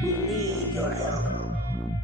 We need your help.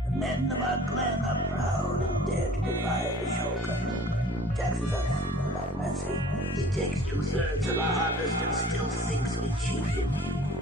The men of our clan are proud and dare to defy the Shogun. Taxes us without mercy. He takes 2/3 of our harvest and still thinks we cheat him.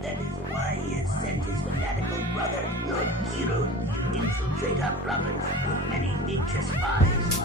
That is why he has sent his fanatical brother, Lord Kiru, to infiltrate our province with many ninja spies.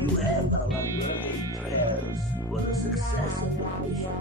You have our unwavering prayers for the success of the mission.